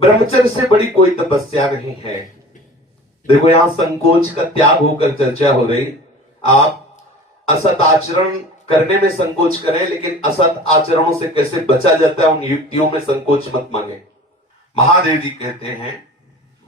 ब्रह्मचर्य से बड़ी कोई तपस्या नहीं है। देखो, यहां संकोच का त्याग होकर चर्चा हो रही। आप असत आचरण करने में संकोच करें, लेकिन असत आचरणों से कैसे बचा जाता है उन युक्तियों में संकोच मत मांगे। महादेव जी कहते हैं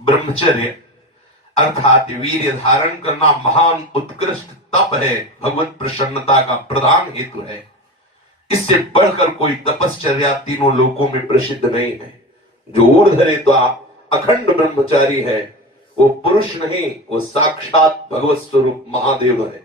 ब्रह्मचर्य अर्थात वीर्य धारण करना महान उत्कृष्ट तप है, भगवत प्रसन्नता का प्रधान हेतु है। इससे बढ़कर कोई तपश्चर्या तीनों लोकों में प्रसिद्ध नहीं है। जो ऊर्ध्वरेता अखंड ब्रह्मचारी है वो पुरुष नहीं, वो साक्षात भगवत स्वरूप महादेव है।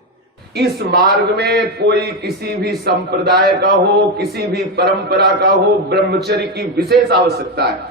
इस मार्ग में कोई किसी भी संप्रदाय का हो, किसी भी परंपरा का हो, ब्रह्मचर्य की विशेष आवश्यकता है।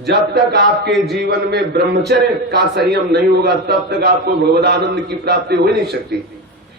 जब तक आपके जीवन में ब्रह्मचर्य का संयम नहीं होगा तब तक आपको भगवदानंद की प्राप्ति हो ही नहीं सकती।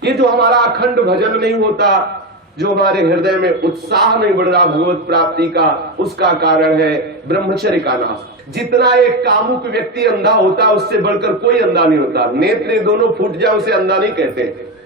ये जो हमारा अखंड भजन नहीं होता, जो हमारे हृदय में उत्साह नहीं बढ़ रहा भगवत प्राप्ति का, उसका कारण है ब्रह्मचर्य का नाश। जितना एक कामुक व्यक्ति अंधा होता है उससे बढ़कर कोई अंधा नहीं होता। नेत्र दोनों फूट जाए उसे अंधा नहीं कहते,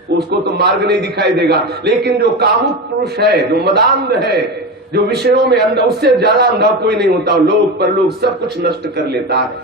उसको तो मार्ग नहीं दिखाई देगा। लेकिन जो कामुक पुरुष है, जो मदांध है, जो विषयों में अंधा, उससे ज्यादा अंधा कोई नहीं होता। लोक परलोक सब कुछ नष्ट कर लेता है।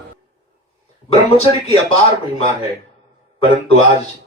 ब्रह्मचर्य की अपार महिमा है, परंतु आज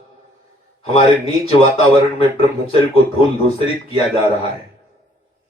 हमारे नीच वातावरण में ब्रह्मचर्य को धूल धूसरित किया जा रहा है।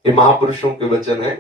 ये महापुरुषों के वचन है,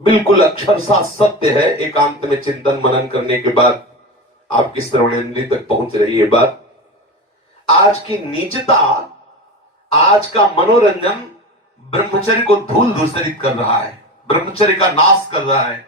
बिल्कुल अक्षरशः सत्य है। एकांत में चिंतन मनन करने के बाद आपकी श्रवणेंद्रिय तक पहुंच रही है बात। आज की नीचता, आज का मनोरंजन ब्रह्मचर्य को धूल धूसरित कर रहा है, ब्रह्मचर्य का नाश कर रहा है।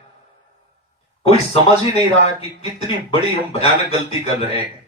कोई समझ ही नहीं रहा कि कितनी बड़ी हम भयानक गलती कर रहे हैं।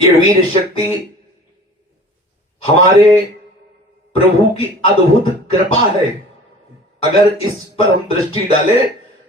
ये वीर शक्ति हमारे प्रभु की अद्भुत कृपा है। अगर इस पर हम दृष्टि डालें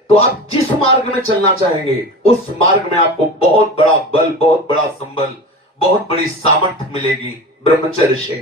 तो आप जिस मार्ग में चलना चाहेंगे उस मार्ग में आपको बहुत बड़ा बल, बहुत बड़ा संबल, बहुत बड़ी सामर्थ्य मिलेगी ब्रह्मचर्य से।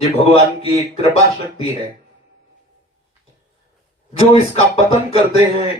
ये भगवान की कृपा शक्ति है। जो इसका पतन करते हैं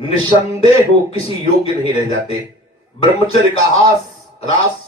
निसंदेह हो किसी योग्य नहीं रह जाते। ब्रह्मचर्य का ह्रास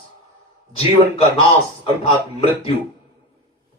जीवन का नाश अर्थात मृत्यु,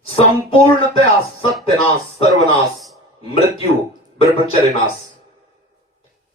संपूर्णतया सत्यनाश, सर्वनाश, मृत्यु, ब्रह्मचर्य नाश,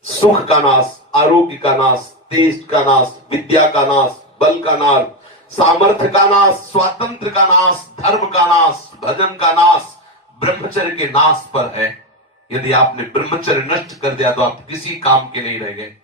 सुख का नाश, आरोग्य का नाश, तेज का नाश, विद्या का नाश, बल का नाश, सामर्थ्य का नाश, स्वातंत्र का नाश, धर्म का नाश, भजन का नाश ब्रह्मचर्य के नाश पर है। यदि आपने ब्रह्मचर्य नष्ट कर दिया तो आप किसी काम के नहीं रह गए।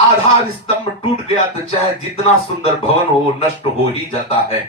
आधार स्तंभ टूट गया तो चाहे जितना सुंदर भवन हो नष्ट हो ही जाता है।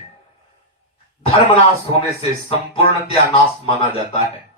धर्मनाश होने से संपूर्णतया नाश माना जाता है।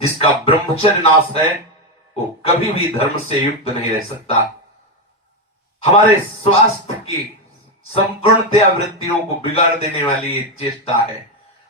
जिसका ब्रह्मचर्य नाश है वो कभी भी धर्म से युक्त नहीं रह सकता। हमारे स्वास्थ्य की संपूर्णतया वृत्तियों को बिगाड़ देने वाली ये चेष्टा है।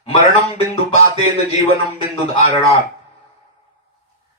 मरणम बिंदु पातेन जीवनम बिंदु धारणात्।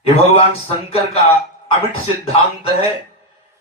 ये भगवान शंकर का अमिट सिद्धांत है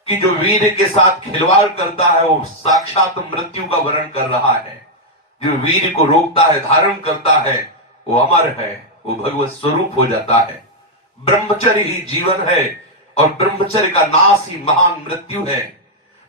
कि जो वीर के साथ खिलवाड़ करता है वो साक्षात मृत्यु का वर्ण कर रहा है। जो वीर को रोकता है, धारण करता है, वो अमर है, वो भगवत स्वरूप हो जाता है। ब्रह्मचर्य ही जीवन है और ब्रह्मचर्य का नाश ही महान मृत्यु है।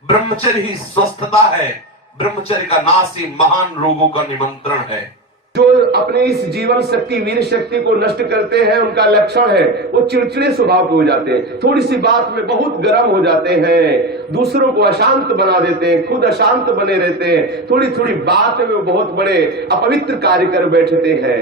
ब्रह्मचर्य ही स्वस्थता है, ब्रह्मचर्य का नाश ही महान रोगों का निमंत्रण है। जो अपने इस जीवन शक्ति, वीर शक्ति को नष्ट करते हैं उनका लक्षण है वो चिड़चिड़े स्वभाव के हो जाते हैं। थोड़ी सी बात में बहुत गर्म हो जाते हैं, दूसरों को अशांत बना देते हैं, खुद अशांत बने रहते हैं। थोड़ी थोड़ी बात में बहुत बड़े अपवित्र कार्य कर बैठते हैं।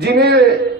जिन्हें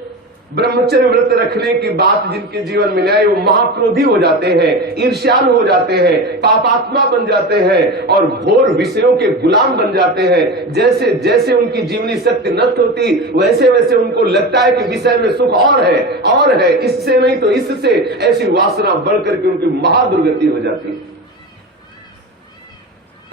ब्रह्मचर्य व्रत रखने की बात जिनके जीवन में आए वो महाक्रोधी हो जाते हैं, ईर्ष्यालु हो जाते हैं, पापात्मा बन जाते हैं और घोर विषयों के गुलाम बन जाते हैं। जैसे जैसे उनकी जीवनी शक्ति नष्ट होती वैसे वैसे उनको लगता है कि विषय में सुख और है, इससे नहीं तो इससे, ऐसी वासना बढ़ करके उनकी महादुर्गति हो जाती है।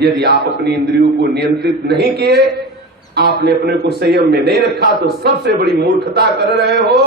यदि आप अपनी इंद्रियों को नियंत्रित नहीं किए, आपने अपने को संयम में नहीं रखा तो सबसे बड़ी मूर्खता कर रहे हो।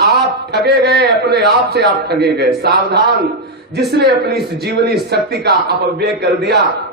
आप ठगे गए, अपने आप से आप ठगे गए। सावधान, जिसने अपनी इस जीवनी शक्ति का अपव्यय कर दिया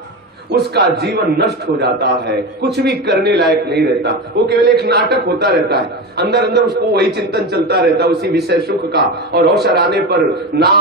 उसका जीवन नष्ट हो जाता है, कुछ भी करने लायक नहीं रहता। वो केवल एक नाटक होता रहता है, अंदर अंदर उसको वही चिंतन चलता रहता है उसी विषय सुख का। और अवसर आने पर ना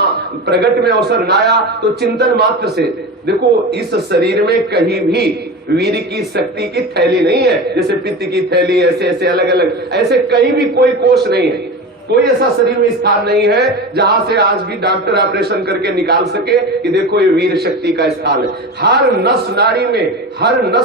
प्रगट में अवसर ना आया तो चिंतन मात्र से। देखो, इस शरीर में कहीं भी वीर की शक्ति की थैली नहीं है। जैसे पित्त की थैली, ऐसे ऐसे अलग अलग, ऐसे कहीं भी कोई कोष नहीं है। कोई ऐसा शरीर में स्थान नहीं है जहां से आज भी डॉक्टर ऑपरेशन करके निकाल सके कि देखो ये वीर शक्ति का स्थान है। हर नस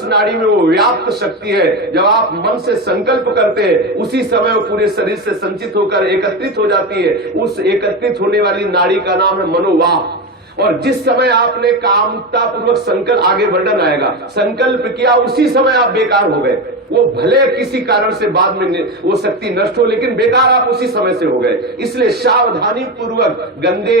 नाड़ी में वो व्याप्त शक्ति है। जब आप मन से संकल्प करते हैं उसी समय वो पूरे शरीर से संचित होकर एकत्रित हो जाती है। उस एकत्रित होने वाली नाड़ी का नाम है मनोवाह। और जिस समय आपने कामता पूर्वक संकल्प, आगे वर्णन आएगा, संकल्प किया उसी समय आप बेकार हो गए। वो भले किसी कारण से बाद में वो शक्ति नष्ट हो, लेकिन बेकार आप उसी समय से हो गए। इसलिए सावधानी पूर्वक गंदे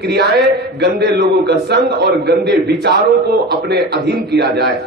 क्रियाएं, गंदे लोगों का संग और गंदे विचारों को अपने अधीन किया जाए।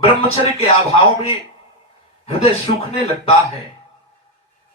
ब्रह्मचर्य के अभाव में हृदय सूखने लगता है।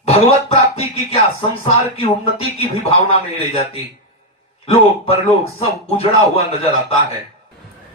भगवत प्राप्ति की क्या, संसार की उन्नति की भी भावना नहीं रह जाती। लोक परलोक सब उजड़ा हुआ नजर आता है।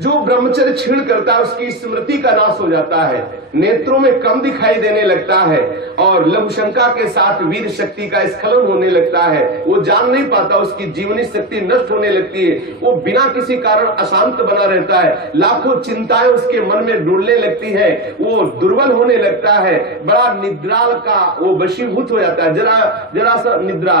जो ब्रह्मचर्य छीण करता है उसकी स्मृति का नाश हो जाता है, नेत्रों में कम दिखाई देने लगता है और लघुशंका के साथ वीर शक्ति का स्खलन होने लगता है। वो जान नहीं पाता, उसकी जीवनी शक्ति नष्ट होने लगती है। वो बिना किसी कारण अशांत बना रहता है, लाखों चिंताएं उसके मन में डुलने लगती है, वो दुर्बल होने लगता है, बड़ा निद्राल का वो वशीभूत हो जाता है। जरा सा निद्रा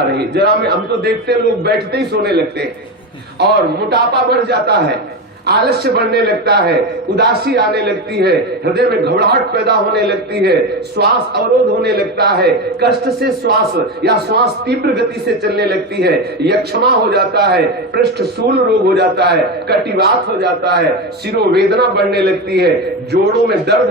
रही, जरा में हम तो देखते हैं लोग बैठते ही सोने लगते हैं और मोटापा बढ़ जाता है, आलस्य बढ़ने लगता है, उदासी आने लगती है, हृदय में घबराहट पैदा होने लगती है, श्वास अवरोध होने लगता है, कष्ट से श्वास या श्वास तीव्र गति से चलने लगती है, यक्षमा हो जाता है, पृष्ठशूल रोग हो जाता है, कटिवात हो जाता है, शिरोवेदना बढ़ने लगती है, जोड़ों में दर्द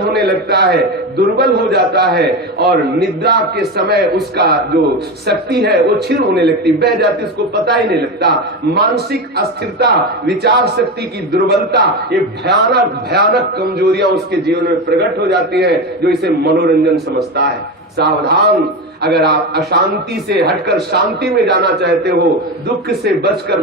होने लगता है, दुर्बल हो जाता है और निद्रा के समय उसका जो शक्ति है वो क्षीण होने लगती, बह जाती, उसको पता ही नहीं लगता। मानसिक अस्थिरता, विचार शक्ति की दुर्बलता, ये भयानक भयानक कमजोरियां उसके जीवन में प्रकट हो जाती है, जो इसे मनोरंजन समझता है। सावधान, अगर आप अशांति से हटकर शांति में जाना चाहते हो, दुख से बचकर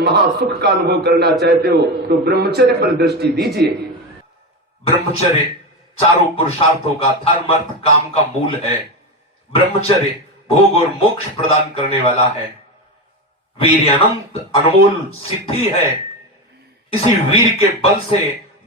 महासुख का अनुभव करना चाहते हो, तो ब्रह्मचर्य पर दृष्टि दीजिए। ब्रह्मचर्य चारों पुरुषार्थों का, धर्म अर्थ काम का मूल है। ब्रह्मचर्य भोग और मोक्ष प्रदान करने वाला है। वीर अनंत अनमोल सिद्धि है। इसी वीर के बल से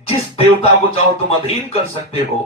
जिस देवता को चाहो तुम अधीन कर सकते हो,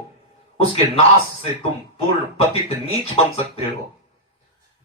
उसके नाश से तुम पूर्ण पतित नीच बन सकते हो।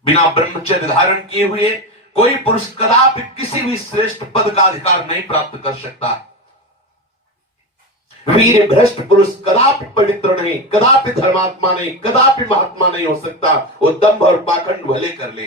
बिना ब्रह्मचर्य धारण किए हुए कोई पुरुष कदापि किसी भी श्रेष्ठ पद का अधिकार नहीं प्राप्त कर सकता। वीर भ्रष्ट पुरुष कदापि पवित्र नहीं, कदापि धर्मात्मा नहीं, कदापि महात्मा नहीं हो सकता। वो दंभ और पाखंड भले कर ले।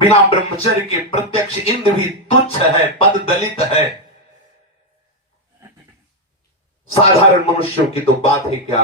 बिना ब्रह्मचर्य के प्रत्यक्ष इंद्र भी तुच्छ है, पद दलित है। साधारण मनुष्यों की तो बात है क्या,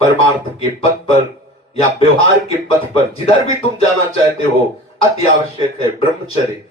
परमार्थ के पथ पर या व्यवहार के पथ पर जिधर भी तुम जाना चाहते हो, अति आवश्यक है ब्रह्मचर्य।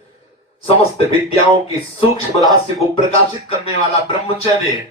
समस्त विद्याओं की सूक्ष्म रहस्य को प्रकाशित करने वाला ब्रह्मचर्य,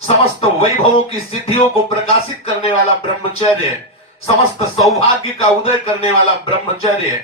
समस्त वैभवों की सिद्धियों को प्रकाशित करने वाला ब्रह्मचर्य, समस्त सौभाग्य का उदय करने वाला ब्रह्मचर्य।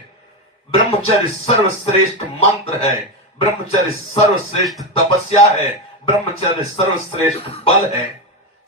ब्रह्मचर्य सर्वश्रेष्ठ मंत्र है, ब्रह्मचर्य सर्वश्रेष्ठ तपस्या है, ब्रह्मचर्य सर्वश्रेष्ठ बल है,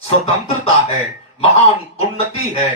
स्वतंत्रता है, महान उन्नति है।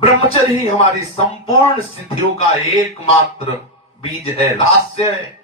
ब्रह्मचर्य ही हमारी संपूर्ण सिद्धियों का एकमात्र बीज है, रहस्य है।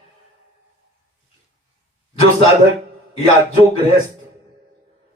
जो साधक या जो गृहस्थ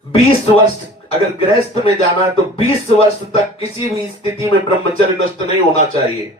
20 वर्ष अगर गृहस्थ में जाना है तो 20 वर्ष तक किसी भी स्थिति में ब्रह्मचर्य नष्ट नहीं होना चाहिए।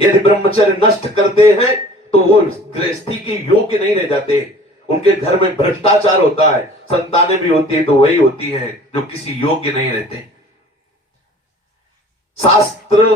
यदि ब्रह्मचर्य नष्ट करते हैं तो वो गृहस्थी के योग्य नहीं रह जाते। उनके घर में भ्रष्टाचार होता है, संतानें भी होती है तो वही होती है जो किसी योग्य नहीं रहते। शास्त्र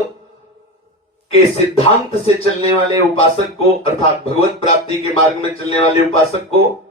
के सिद्धांत से चलने वाले उपासक को, अर्थात भगवत प्राप्ति के मार्ग में चलने वाले उपासक को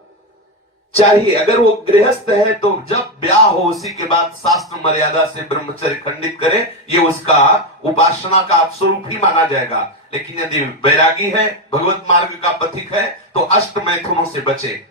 चाहिए, अगर वो गृहस्थ है तो जब ब्याह हो उसी के बाद शास्त्र मर्यादा से ब्रह्मचर्य खंडित करे, ये उसका उपासना का स्वरूप ही माना जाएगा। लेकिन यदि वैरागी है, भगवत मार्ग का पथिक है, तो अष्ट मैथुनों से बचे।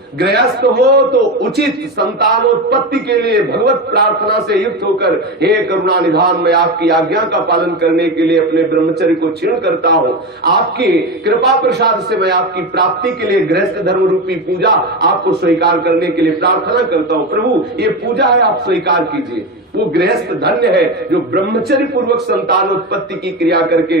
गृहस्थ हो तो उचित संतानोत्पत्ति के लिए भगवत प्रार्थना से युक्त होकर, हे करुणा निधान, मैं आपकी आज्ञा का पालन करने के लिए अपने ब्रह्मचर्य को क्षीण करता हूँ। आपकी कृपा प्रसाद से मैं आपकी प्राप्ति के लिए गृहस्थ धर्म रूपी पूजा आपको स्वीकार करने के लिए प्रार्थना करता हूँ। प्रभु, ये पूजा है, आप स्वीकार कीजिए। वो गृहस्थ धन्य है जो ब्रह्मचर्य पूर्वक संतानोत्पत्ति की क्रिया करके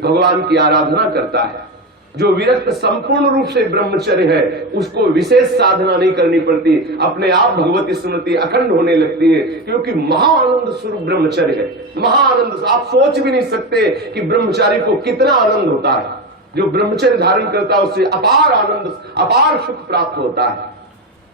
भगवान की आराधना करता है। जो विरक्त संपूर्ण रूप से ब्रह्मचर्य है उसको विशेष साधना नहीं करनी पड़ती, अपने आप भगवती स्मृति अखंड होने लगती है, क्योंकि महाआनंद स्वरूप ब्रह्मचर्य है। महाआनंद, आप सोच भी नहीं सकते कि ब्रह्मचारी को कितना आनंद होता है। जो ब्रह्मचर्य धारण करता है उससे अपार आनंद, अपार सुख प्राप्त होता है।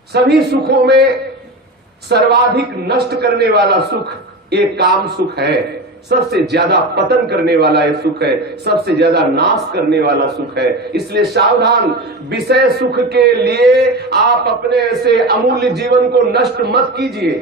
सभी सुखों में सर्वाधिक नष्ट करने वाला सुख एक काम सुख है, सबसे ज्यादा पतन करने वाला यह सुख है, सबसे ज्यादा नाश करने वाला सुख है। इसलिए सावधान, विषय सुख के लिए आप अपने ऐसे अमूल्य जीवन को नष्ट मत कीजिए।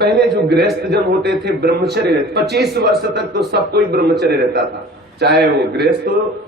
पहले जो गृहस्थ जन होते थे ब्रह्मचर्य, 25 वर्ष तक तो सब कोई ब्रह्मचर्य रहता था, चाहे वो गृहस्थ हो,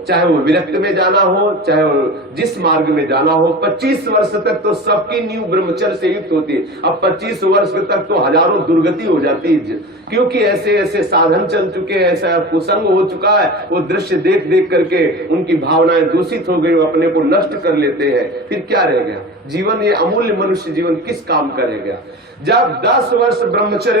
चाहे वो विरक्त में जाना हो, चाहे वो जिस मार्ग में जाना हो। 25 वर्ष तक तो सबकी नींव ब्रह्मचर्य से युक्त होती है। अब 25 वर्ष तक तो हजारों दुर्गति हो जाती है, क्योंकि ऐसे ऐसे साधन चल चुके हैं, ऐसा कुसंग हो चुका है, वो दृश्य देख देख करके उनकी भावनाएं दूषित हो गई, वो अपने को नष्ट कर लेते हैं। फिर क्या रह गया जीवन? ये अमूल्य मनुष्य जीवन किस काम का रह गया? जब 10 वर्ष ब्रह्मचर्य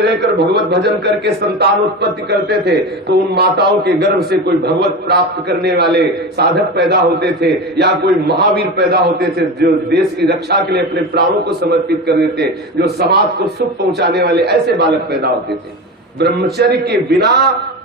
रहकर भगवत भजन करके संतान उत्पत्ति करते थे तो उन माताओं के गर्भ से कोई भगवत प्राप्त करने वाले साधक पैदा होते थे, या कोई महावीर पैदा होते थे जो देश की रक्षा के लिए अपने प्राणों को समर्पित कर देते, जो समाज को सुख पहुंचाने वाले ऐसे बालक पैदा होते थे। ब्रह्मचर्य के बिना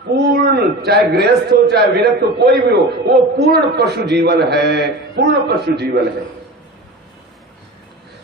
पूर्ण, चाहे गृहस्थ हो चाहे विरक्त हो, कोई भी हो, वो पूर्ण पशु जीवन है, पूर्ण पशु जीवन है।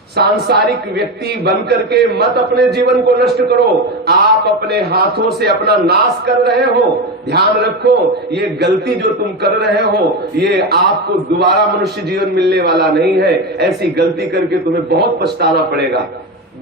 सांसारिक व्यक्ति बनकर के मत अपने जीवन को नष्ट करो, आप अपने हाथों से अपना नाश कर रहे हो। ध्यान रखो, ये गलती जो तुम कर रहे हो ये आपको दोबारा मनुष्य जीवन मिलने वाला नहीं है। ऐसी गलती करके तुम्हें बहुत पछताना पड़ेगा।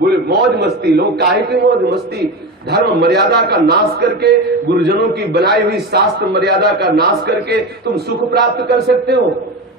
मौज मस्ती, लोग काहे की मौज मस्ती? धर्म मर्यादा का नाश करके, गुरुजनों की बनाई हुई शास्त्र मर्यादा का नाश करके तुम सुख प्राप्त कर सकते हो।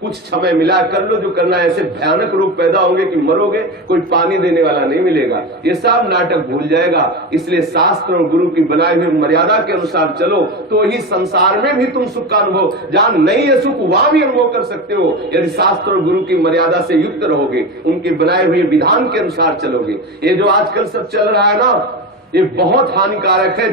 कुछ समय मिला, कर लो जो करना है। ऐसे भयानक रोग पैदा होंगे कि मरोगे, कोई पानी देने वाला नहीं मिलेगा। ये सब नाटक भूल जाएगा। इसलिए शास्त्र और गुरु की बनाई हुई मर्यादा के अनुसार चलो, तो ही संसार में भी तुम सुख का अनुभव, जहां नहीं है सुख वहां भी अनुभव कर सकते हो, यदि शास्त्र और गुरु की मर्यादा से युक्त रहोगे, उनके बनाए हुए विधान के अनुसार चलोगे। ये जो आजकल सब चल रहा है ना, ये बहुत हानिकारक है।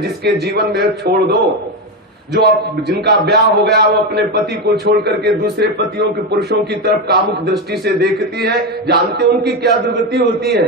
जिसके जीवन में छोड़ दो, जो अब जिनका ब्याह हो गया वो अपने पति को छोड़ करके दूसरे पतियों के पुरुषों की तरफ कामुक दृष्टि से देखती है, जानते उनकी क्या दुर्गति होती है?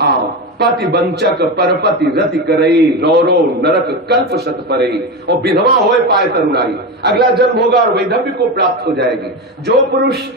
हाँ, पति वंचक परपति रति करई, रौरो नरक कल्प शत परई, और विधवा होए पाए तरुणाई, अगला जन्म होगा और वैधव्य को प्राप्त हो जाएगी। जो पुरुष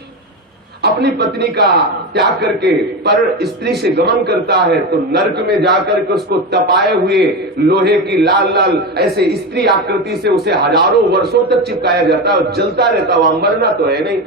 अपनी पत्नी का त्याग करके पर स्त्री से गमन करता है तो नरक में जाकर के उसको तपाए हुए लोहे की लाल लाल ऐसे स्त्री आकृति से उसे हजारों वर्षों तक चिपकाया जाता है और जलता रहता है। वहां मरना तो है नहीं।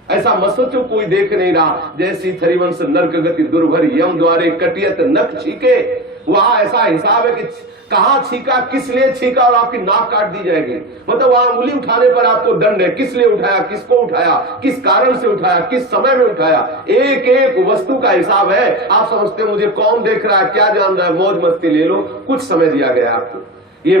ऐसा मत सोचो कोई देख नहीं रहा। जैसी थरिवंश नरक गति दुर्भर यम द्वारे कटियत नख छीके, वहां ऐसा हिसाब है कि कहां छीका, किस लिए छीका, और आपकी नाक काट दी जाएगी। मतलब वहां उंगली उठाने पर आपको दंड है। किस लिए उठाया, किसको उठाया, किस कारण से उठाया, किस समय में उठाया, एक एक वस्तु का हिसाब है। आप समझते मुझे कौन देख रहा है, क्या जान रहा है, मौज मस्ती ले लो। कुछ समय दिया गया आपको, ये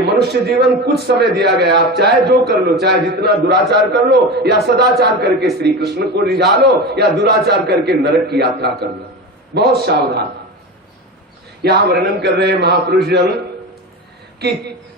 मनुष्य जीवन कुछ समय दिया गया। आप चाहे जो कर लो, चाहे जितना दुराचार कर लो या सदाचार करके श्री कृष्ण को रिझा लो, या दुराचार करके नरक की यात्रा कर लो। बहुत सावधान। यहां वर्णन कर रहे हैं महापुरुष जन कि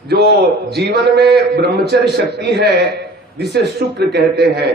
जो जीवन में ब्रह्मचर्य शक्ति है, जिसे शुक्र कहते हैं,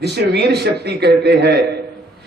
जिसे वीर शक्ति कहते हैं,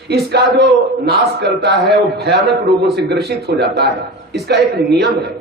इसका जो नाश करता है वो भयानक रोगों से ग्रसित हो जाता है। इसका एक नियम है,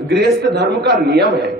गृहस्थ धर्म का नियम है।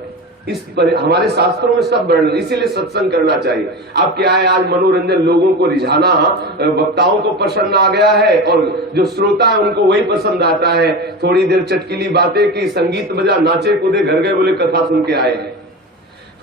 इस पर हमारे शास्त्रों में सब वर्णन, इसीलिए सत्संग करना चाहिए। अब क्या है, आज मनोरंजन, लोगों को रिझाना, वक्ताओं को पसंद आ गया है और जो श्रोता है उनको वही पसंद आता है। थोड़ी देर चटकीली बातें की, संगीत बजा, नाचे कूदे, घर गए, बोले कथा सुन के आए हैं।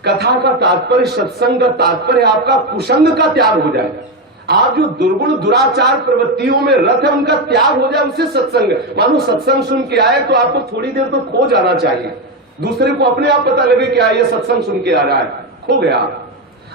कथा का तात्पर्य, सत्संग का तात्पर्य आपका कुसंग का त्याग हो जाए। आप जो दुर्गुण दुराचार प्रवृत्तियों में रत है उनका त्याग हो जाए, उससे सत्संग। मानो सत्संग सुन के आए तो आपको थोड़ी देर तो खो जाना चाहिए। दूसरे को अपने आप पता लगे कि ये सत्संग सुन के आ रहा है, खो गया।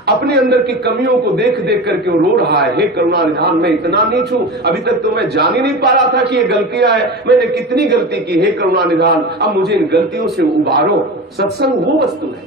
अपने अंदर की कमियों को देख देख करके वो रो रहा है, हे करुणा निधान, मैं इतना नीच हूं, अभी तक तो मैं जान ही नहीं पा रहा था कि ये गलतियां हैं, मैंने कितनी गलती की, हे करुणा निधान, अब मुझे इन गलतियों से उबारो। सत्संग वो वस्तु है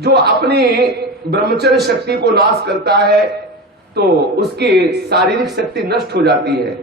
जो अपनी ब्रह्मचर्य शक्ति को नाश करता है, तो उसकी शारीरिक शक्ति नष्ट हो जाती है,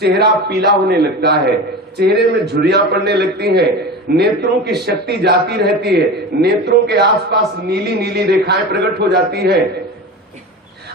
चेहरा पीला होने लगता है, चेहरे में झुर्रियां पड़ने लगती हैं, नेत्रों की शक्ति जाती रहती है, नेत्रों के आसपास नीली नीली रेखाएं प्रकट हो जाती हैं,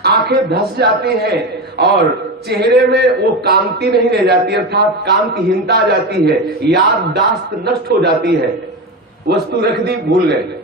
आंखें धस जाती हैं और चेहरे में वो कांति नहीं रह जाती, अर्थात कांतिहीनता आ जाती है, याददाश्त नष्ट हो जाती है। वस्तु रख दी, भूल गए,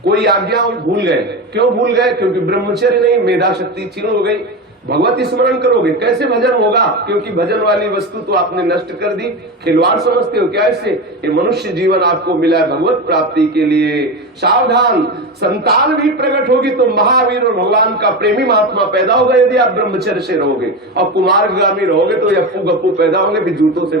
कोई आज्ञा भूल गए। क्यों भूल गए? क्योंकि ब्रह्मचर्य नहीं, मेधा शक्ति क्षीण हो गई। भगवत स्मरण करोगे, कैसे भजन होगा? क्योंकि भजन वाली वस्तु तो आपने नष्ट कर दी। खिलवाड़ समझते हो क्या इससे? ये मनुष्य जीवन आपको मिला है भगवत प्राप्ति के लिए। सावधान, संतान भी प्रकट होगी तो महावीर और भगवान का प्रेमी महात्मा पैदा होगा यदि आप ब्रह्मचर्य से रहोगे। और कुमारगामी रहोगे तो अप्पू गप्पू पैदा होंगे, फिर जूतों से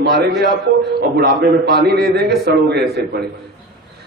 मारेंगे आपको और बुढ़ापे में पानी नहीं देंगे, सड़ोगे ऐसे पड़े।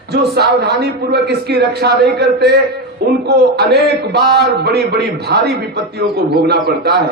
जो सावधानी पूर्वक इसकी रक्षा नहीं करते उनको अनेक बार बड़ी बड़ी भारी विपत्तियों को भोगना पड़ता है।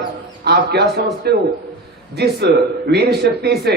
आप क्या समझते हो? जिस वीर शक्ति से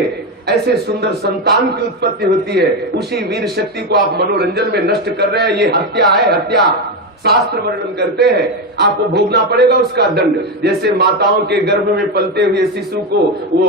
ऐसे सुंदर संतान की उत्पत्ति होती है, उसी वीर शक्ति को आप मनोरंजन में नष्ट कर रहे हैं। ये हत्या है, हत्या। शास्त्र वर्णन करते हैं, आपको भोगना पड़ेगा उसका दंड। जैसे माताओं के गर्भ में पलते हुए शिशु को वो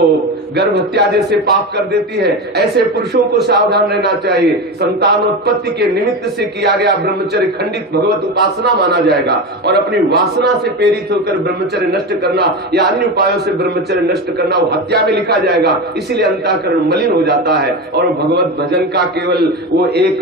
गर्भ हत्या जैसे पाप कर देती है, ऐसे पुरुषों को सावधान रहना चाहिए। संतानोत्पत्ति के निमित्त से किया गया ब्रह्मचर्य खंडित भगवत उपासना माना जाएगा और अपनी वासना से प्रेरित होकर ब्रह्मचर्य नष्ट करना या अन्य उपायों से ब्रह्मचर्य नष्ट करना वो हत्या में लिखा जाएगा। इसीलिए अंतःकरण मलिन हो जाता है और भगवत भजन का केवल वो एक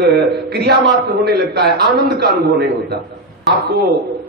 क्रिया मात्र होने लगता है, आनंद का अनुभव नहीं होता। आपको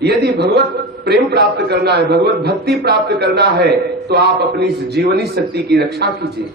यदि भगवत प्रेम प्राप्त करना है, भगवत भक्ति प्राप्त करना है, तो आप अपनी इस जीवनी शक्ति की रक्षा कीजिए।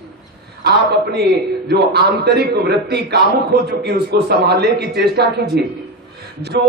आप अपनी जो आंतरिक वृत्ति कामुक हो चुकी है उसको संभालने की चेष्टा कीजिए। जो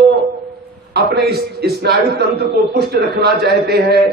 अपने इस स्नायु तंत्र को पुष्ट रखना चाहते हैं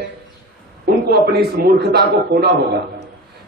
उनको अपनी इस मूर्खता को खोना होगा।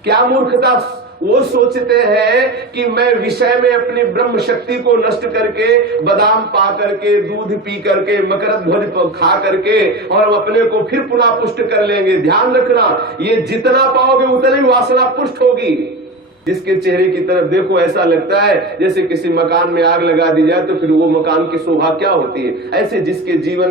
क्या मूर्खता? वो सोचते हैं कि मैं विषय में अपनी ब्रह्म शक्ति को नष्ट करके, बादाम पा करके, दूध पी करके, मकरंद ध्वज खा करके और अपने को फिर पुनः पुष्ट कर लेंगे। ध्यान रखना, ये जितना पाओगे उतनी वासना पुष्ट होगी। जिसके चेहरे की तरफ देखो ऐसा लगता है जैसे किसी मकान में आग लगा दी जाए तो फिर वो मकान की शोभा क्या होती है। ऐसे जिसके जीवन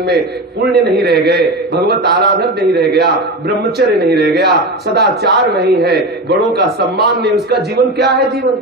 में पुण्य नहीं रह गए, भगवत आराधन नहीं रह गया, ब्रह्मचर्य नहीं रह गया, सदाचार नहीं है, बड़ों का सम्मान नहीं, उसका जीवन क्या है? जीवन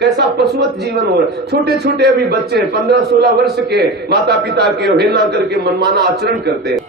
कैसा पशुवत जीवन हो रहा है। छोटे छोटे अभी बच्चे 15-16 वर्ष के माता पिता के अवहेलना करके मनमाना आचरण करते हैं।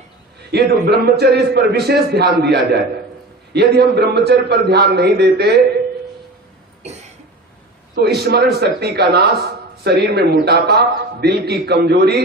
ये जो ब्रह्मचर्य, इस पर विशेष ध्यान दिया जाए। यदि हम ब्रह्मचर्य पर ध्यान नहीं देते तो स्मरण शक्ति का नाश, शरीर में मोटापा, दिल की कमजोरी,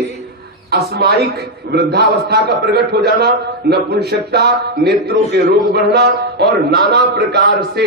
अस्मायिक वृद्धावस्था का प्रकट हो जाना, नपुंसकता, नेत्रों के रोग बढ़ना और नाना प्रकार से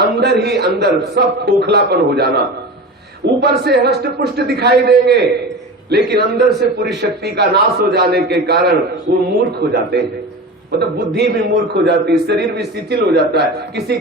अंदर ही अंदर सब खोखलापन हो जाना। ऊपर से हष्ट पुष्ट दिखाई देंगे लेकिन अंदर से पूरी शक्ति का नाश हो जाने के कारण वो मूर्ख हो जाते हैं। मतलब बुद्धि भी मूर्ख हो जाती है, शरीर भी शिथिल हो जाता है, किसी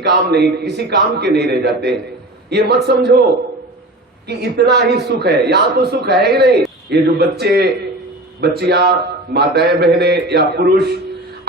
काम के नहीं रह जाते हैं। ये मत समझो कि इतना ही सुख है, यहां तो सुख है ही नहीं। ये जो बच्चे, बच्चियां, माताएं, बहनें या पुरुष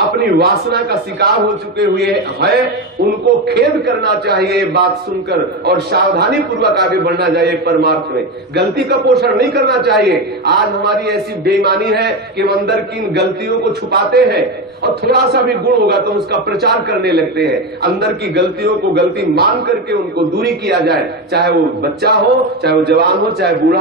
अपनी वासना का शिकार हो चुके हुए हैं, उनको खेद करना चाहिए बात सुनकर और सावधानी पूर्वक आगे बढ़ना चाहिए परमार्थ में। गलती का पोषण नहीं करना चाहिए। आज हमारी ऐसी बेईमानी है कि हम अंदर की इन गलतियों को छुपाते हैं और थोड़ा सा भी गुण होगा तो उसका प्रचार करने लगते हैं। अंदर की गलतियों को गलती मान करके उनको दूरी किया जाए, चाहे वो बच्चा हो, चाहे वो जवान हो, चाहे बूढ़ा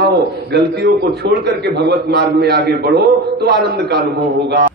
हो। गलतियों को छोड़ करके भगवत मार्ग में आगे बढ़ो तो आनंद का अनुभव होगा।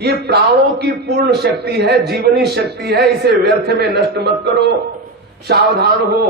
ये प्राणों की पूर्ण शक्ति है, जीवनी शक्ति है, इसे व्यर्थ में नष्ट मत करो। सावधान हो।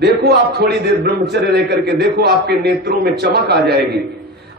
देखो आप थोड़ी देर ब्रह्मचर्य रह करके देखो, आपके नेत्रों में चमक आ जाएगी,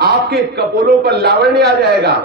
आपके कपोलों पर लावण्य आ जाएगा,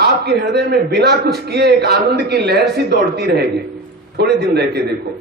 आपके हृदय में बिना कुछ किए एक आनंद की लहर सी दौड़ती रहेगी। थोड़े दिन रह के देखो।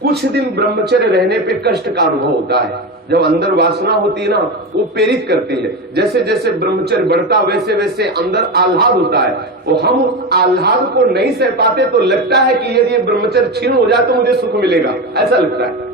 कुछ दिन ब्रह्मचर्य रहने पे कष्ट का अनुभव होता है। जब अंदर वासना होती है ना, वो प्रेरित करती है। जैसे जैसे ब्रह्मचर्य बढ़ता वैसे वैसे अंदर आह्लाद होता है। वो हम आह्लाद को नहीं सह पाते तो लगता है कि यदि ब्रह्मचर्य क्षीण हो जाए तो मुझे सुख मिलेगा, ऐसा लगता है।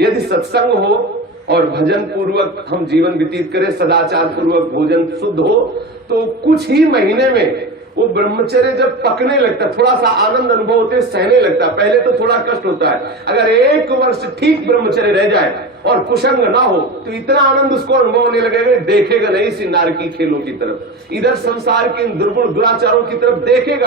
यदि सत्संग हो और भजन पूर्वक हम जीवन व्यतीत करें, सदाचार पूर्वक भोजन शुद्ध हो, तो कुछ ही महीने में वो ब्रह्मचर्य जब पकने लगता है, थोड़ा सा आनंद अनुभव होते सहने लगता है, पहले तो थोड़ा कष्ट होता है। अगर 1 वर्ष ठीक ब्रह्मचर्य रह जाए और कुसंग ना हो तो इतना आनंद उसको अनुभव होने लगेगा, देखेगा नहीं इसी नारकी खेलों की तरफ, इधर संसार के इन दुर्गुण दुराचारों की तरफ देखेगा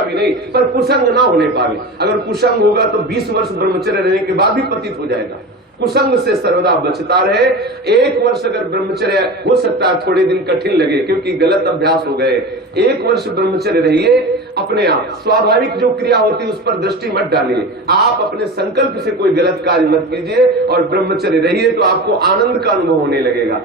भी नहीं, पर कुसंग ना होने पावे। अगर कुसंग होगा तो 20 वर्ष ब्रह्मचर्य रहने के बाद भी पतित हो जाएगा। कुसंग से सर्वदा बचता रहे। 1 वर्ष अगर ब्रह्मचर्य हो सकता है, थोड़े दिन कठिन लगे क्योंकि गलत अभ्यास हो गए, 1 वर्ष ब्रह्मचर्य रहिए। अपने आप स्वाभाविक जो क्रिया होती है उस पर दृष्टि मत डालिए, आप अपने संकल्प से कोई गलत कार्य मत कीजिए और ब्रह्मचर्य रहिए, तो आपको आनंद का अनुभव होने लगेगा।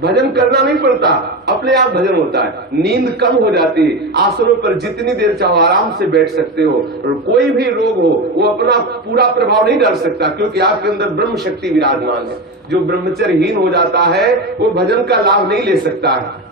भजन करना नहीं पड़ता, अपने आप भजन होता है। नींद कम हो जाती है, आसनों पर जितनी देर चाहो आराम से बैठ सकते हो, और कोई भी रोग हो वो अपना पूरा प्रभाव नहीं डाल सकता, क्योंकि आपके अंदर ब्रह्म शक्ति विराजमान है। जो ब्रह्मचर्यहीन हो जाता है वो भजन का लाभ नहीं ले सकता है।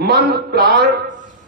मन, प्राण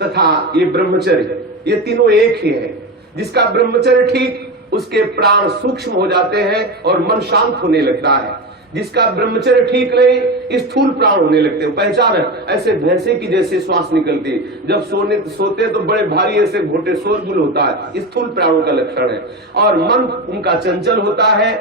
तथा ये ब्रह्मचर्य, ये तीनों एक ही है। जिसका ब्रह्मचर्य ठीक, उसके प्राण सूक्ष्म हो जाते हैं और मन शांत होने लगता है। जिसका ब्रह्मचर्य ठीक नहीं, स्थूल प्राण होने लगते हैं। पहचान है, ऐसे भैंसे की जैसे श्वास निकलती, जब सोते तो बड़े भारी ऐसे घोटे शोरगुल होता है, स्थूल प्राणों का लक्षण है। और मन उनका चंचल होता है,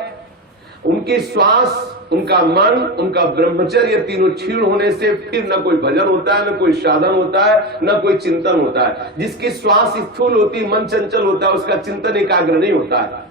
उनकी श्वास, उनका मन, उनका ब्रह्मचर्य, तीनों क्षीण होने से फिर न कोई भजन होता है, न कोई साधन होता है, न कोई चिंतन होता है। जिसकी श्वास स्थूल होती, मन चंचल होता है, उसका चिंतन एकाग्र नहीं होता है।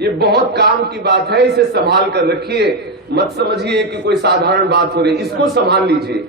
ये बहुत काम की बात है, इसे संभाल कर रखिए। मत समझिए कि कोई साधारण बात हो रही, इसको संभाल लीजिए।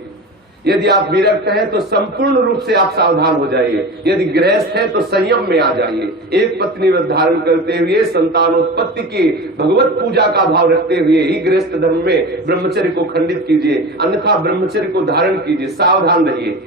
यदि आप विरक्त हैं तो संपूर्ण रूप से आप सावधान हो जाइए। यदि गृहस्थ हैं तो संयम में आ जाइए। एक पत्नी व्रत धारण करते हुए, संतानोत्पत्ति की भगवत पूजा का भाव रखते हुए ही गृहस्थ धर्म में ब्रह्मचर्य को खंडित कीजिए, अन्यथा ब्रह्मचर्य को धारण कीजिए। सावधान रहिए।